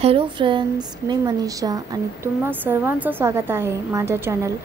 Hello friends, मी मनीषा आणि तुम्हा सर्वांचं स्वागत आहे माझ्या चॅनल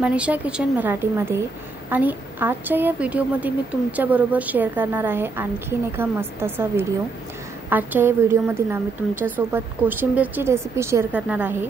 मनीषा किचन मराठीमध्ये। आणि आजच्या या व्हिडिओमध्ये मी तुमच्याबरोबर शेअर करणार आहे आणखीन एका मस्त असा व्हिडिओ। आजच्या या व्हिडिओमध्ये ना मी तुमच्यासोबत कोशिंबीरची रेसिपी शेअर करणार आहे।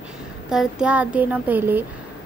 तर त्याआधी ना पहिले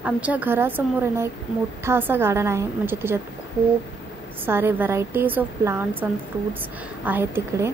आमच्या घरासमोर आहे ना एक मोठा असा गार्डन आहे, म्हणजे त्याच्यात खूप सारे varieties of plants and fruits आहेत तिकडे।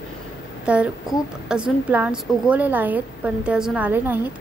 तर खूप अजून प्लांट्स उगवलेले आहेत पण ते अजून आले नाहीत।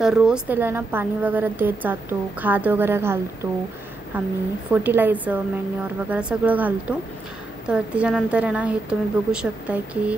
तर रोज त्याला ना पाणी वगैरे देत जातो, खाद वगैरे घालतो आम्ही, फर्टिलायझर मॅन्युअर वगैरे सगळं घालतो। तर त्याच्यानंतर आहे ना हे तुम्ही बघू शकताय की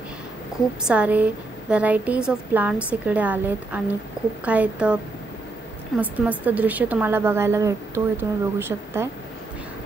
खूप सारे व्हरायटीज ऑफ प्लांट्स इकडे आलेत आणि खूप काय इथं मस्त मस्त दृश्य तुम्हाला बघायला भेटतो, हे तुम्ही बघू शकताय।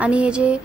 आणि हे जे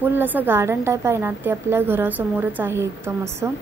फुल असं गार्डन टाईप आहे ना ते आपल्या घरासमोरच आहे एकदम असं।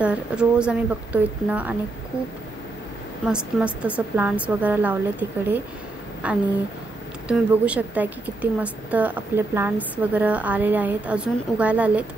तर रोज आम्ही बघतो इथनं आणि खूप मस्त मस्त असं प्लांट्स वगैरे लावले तिकडे। आणि तुम्ही बघू शकता की किती मस्त आपले प्लांट्स वगैरे आलेले आहेत, अजून उगायला आलेत।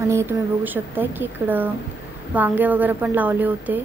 आणि तुम्ही बघू शकता की इकडं वांगे वगैरे पण लावले होते,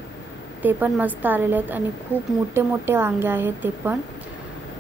ते पण मस्त आलेले आहेत आणि खूप मोठे मोठे वांगे आहेत ते पण।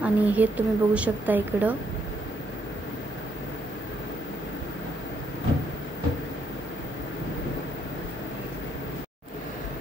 आणि हे तुम्ही बघू शकता इकडं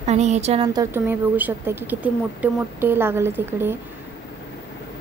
आणि ह्याच्यानंतर तुम्ही बघू शकता की किती मोठे मोठे लागले तिकडे,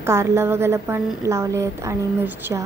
कारला वगैरे पण लावलेत आणि मिरच्या,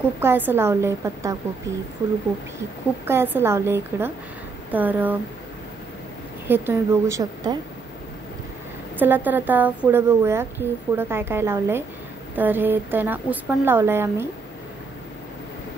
खूप काय असं लावलंय, पत्तागोबी, फुलगोबी, खूप काय असं लावलंय इकडं। तर हे तुम्ही बघू शकताय। चला तर आता पुढे बघूया की पुढे काय काय लावलंय। तर हे त्यांना ऊस पण लावलाय आम्ही।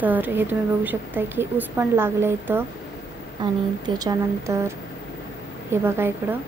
तर हे तुम्ही बघू शकता की ऊस पण लागले इथं। आणि त्याच्यानंतर हे बघा इकडं,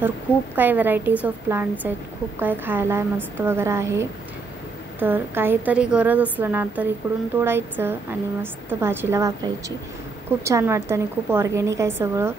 तर खूप काय व्हरायटीज ऑफ प्लांट्स आहेत, खूप काय खायला आहे, मस्त वगैरे आहे। तर काहीतरी गरज असलं ना तर इकडून तोडायचं आणि मस्त भाजीला वापरायची, खूप छान वाटतं आणि खूप ऑर्गॅनिक आहे सगळं।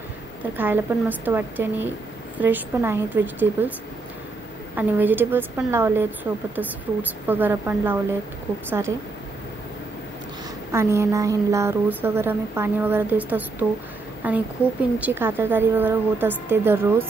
तर खायला पण मस्त वाटते आणि फ्रेश पण आहेत व्हेजिटेबल्स। आणि व्हेजिटेबल्स पण लावलेत, सोबतच फ्रूट्स वगैरे पण लावलेत खूप सारे। आणि ह्यांना रोज वगैरे मी पाणी वगैरे देत असतो आणि खूप इंची खातरदारी वगैरे होत असते दररोज।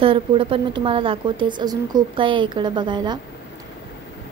तर पुढे पण मी तुम्हाला दाखवतेच, अजून खूप काय आहे इकडे बघायला।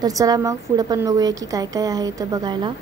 तर चला मग पुढे पण बघूया की काय काय आहे इथं बघायला।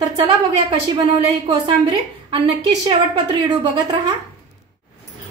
तर चला बघूया कशी बनवली ही कोशिंबीर आणि नक्की शेवटपर्यंत व्हिडिओ बघत राहा।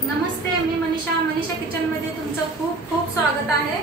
नमस्ते, मी मनीषा किचन मध्ये तुमचं खूप खूप स्वागत आहे।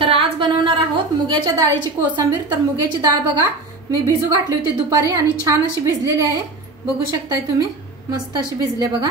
तर आज बनवणार आहोत मुगाच्या डाळीची कोशिंबीर। तर मुगाची डाळ बघा मी भिजू घातली होती दुपारी आणि छान अशी भिजलेली आहे, बघू शकताय तुम्ही, मस्त अशी भिजले बघा।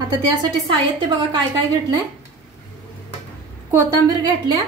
आता त्यासाठी साहित्य बघा काय काय घेतलंय। कोथिंबीर घेतल्या,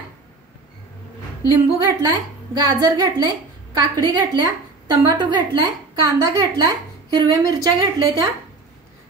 लिंबू घेतलाय, गाजर घेतले, काकडी घेतल्या, टमाटो घेतलाय, कांदा घेतलाय, हिरव्या मिरच्या घेतल्या त्या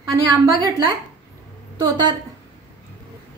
आणि आंबा घेतलाय,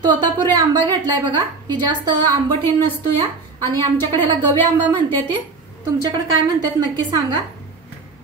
तोतापुरी आंबा घेतलाय बघा। ही जास्त आंबट नसतो या आणि आमच्याकडे ह्याला गवी आंबा म्हणतात, ते तुमच्याकडे काय म्हणतात नक्की सांगा।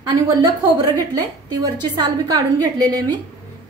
आणि वल्ल खोबरं घेतलंय, ती वरची साल बी काढून घेतलेली आहे मी।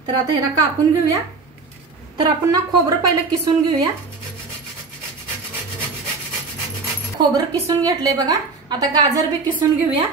तर आता ह्याला कापून घेऊया। तर आपण ना खोबरं पहिलं किसून घेऊया। खोबरं किसून घेतलंय बघा। आता गाजर बी किसून घेऊया।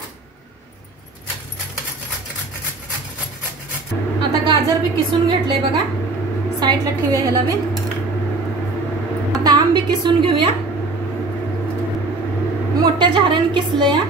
आता गाजर बी किसून घेतलंय बघा, साईडला ठेवूया ह्याला बी। आता आंब बी किसून घेऊया, मोठ्या झाऱ्याने किसलं या,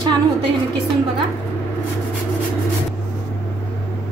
छान होतं हे किसून बघा।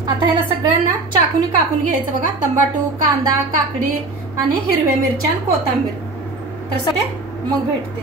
आता ह्याला सगळ्यांना चाकूने कापून घ्यायचं बघा, टमाटो, कांदा, काकडी आणि हिरव्या मिरच्या आणि कोथिंबीर। तर सगळे मग भेटते।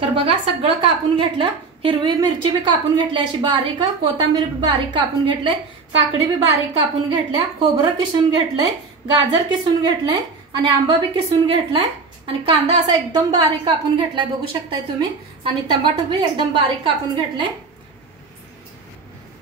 तर बघा सगळं कापून घेतलं, हिरवी मिरची बी कापून घेतली अशी बारीक, कोथिंबीर बी बारीक कापून घेतले, काकडी बी बारीक कापून घेतल्या, खोबरं किसून घेतलंय, गाजर किसून घेतलंय आणि आंबा बी किसून घेतलाय आणि कांदा असा एकदम बारीक कापून घेतलाय, बघू शकताय तुम्ही, आणि टमाटो बी एकदम बारीक कापून घेतले।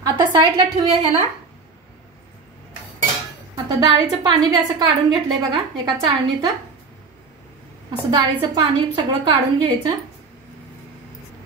आता साईडला ठेवूया ह्याला। आता डाळीचं पाणी बी असं काढून घेतलंय बघा एका चाळणीत, असं डाळीचं पाणी सगळं काढून घ्यायचं।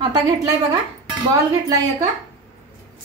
आता घेतलाय बघा बॉल घेतलाय एका,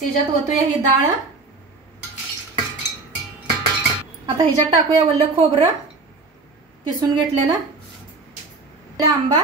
त्याच्यात ओतूया ही डाळ। आता ह्याच्यात टाकूया वल्ल खोबरं किसून घेतलेलं, आंबा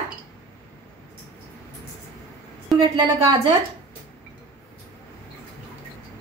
घेतलेला, गाजर,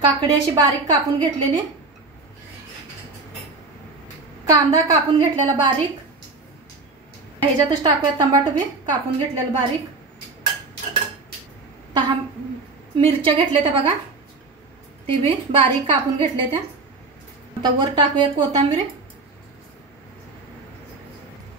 काकडी अशी बारीक कापून घेतलेली, कांदा कापून घेतलेला बारीक, ह्याच्यातच टाकूया टमाटो बी कापून घेतलेला बारीक, 10 मिरच्या घेतल्या त्या बघा, ती बी बारीक कापून घेतल्या त्या। आता वर टाकूया कोथिंबीर।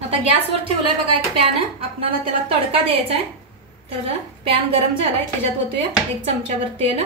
आता गॅसवर ठेवलाय बघा एक पॅन, आपल्याला त्याला तडका द्यायचा आहे। तर पॅन गरम झालाय, त्याच्यात ओतूया 1 चमचाभर तेल।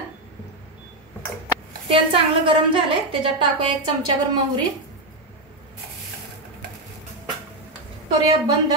तेल चांगलं गरम झालंय, त्याच्यात टाकूया 1 चमचाभर मोहरी, करूया बंद।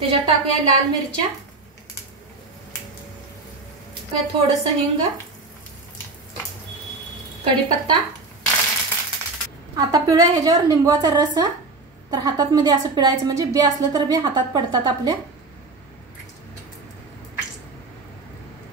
त्याच्यात टाकूया लाल मिरच्या, थोडस हिंग, कढीपत्ता। आता पिळूया ह्याच्यावर लिंबूचा रस। तर हातात मध्ये असं पिळायचं, म्हणजे बी असलं तर बी हातात पडतात आपले,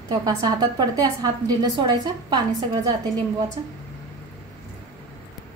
तो कसं हातात पडते, असं हात ढिलं सोडायचं, पाणी सगळं जाते लिंबूचं।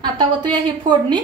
आता ओतूया ही फोडणी।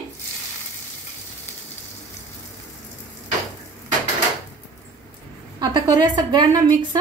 आता करूया सगळ्यांना मिक्स।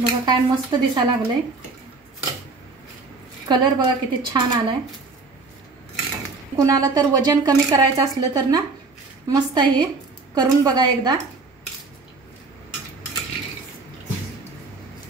बघा काय मस्त दिसायला लागलंय, कलर बघा किती छान आलाय। कुणाला तर वजन कमी करायचं असलं तर ना मस्त आहे, करून बघा एकदा।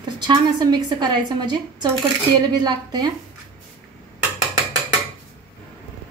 तर छान असं मिक्स करायचं, म्हणजे चौकट तेल बी लागतंय।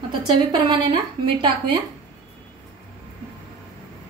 आता चवीप्रमाणे ना मीठ टाकूया,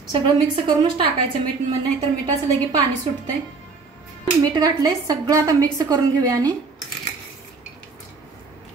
सगळं मिक्स करूनच टाकायचं मीठ, नाही तर मिठाचं लगे पाणी सुटतंय। मीठ घातलंय, सगळं आता मिक्स करून घेऊया।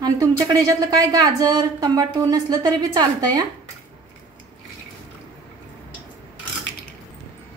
आणि तुमच्याकडे याच्यातलं काय गाजर टमाटो नसलं तरी बी चालतंय।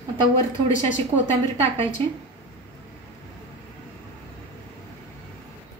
आता वर थोडीशी अशी कोथिंबीर टाकायची।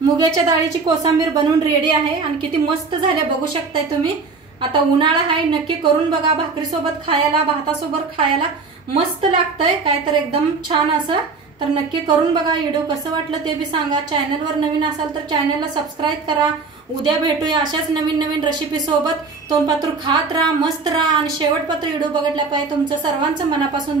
मुगाच्या डाळीची कोशिंबीर बनवून रेडी आहे आणि किती मस्त झाल्या बघू शकताय तुम्ही। आता उन्हाळा आहे, नक्की करून बघा, भाकरी सोबत खायला, भातासोबत खायला मस्त लागतंय, काय तर एकदम छान असं। तर नक्की करून बघा। व्हिडिओ कसं वाटलं ते बी सांगा। चॅनलवर नवीन असाल तर चॅनलला सबस्क्राईब करा। उद्या भेटूया अशाच नवीन नवीन रेसिपी सोबत। तोंडपात्र खात राहा, मस्त राहा आणि शेवटपर्यंत व्हिडिओ बघितला पाहिजे। तुमचं सर्वांचं मनापासून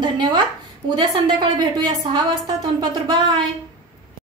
धन्यवाद। उद्या संध्याकाळी भेटूया 6 वाजता। तोंडपात्र बाय।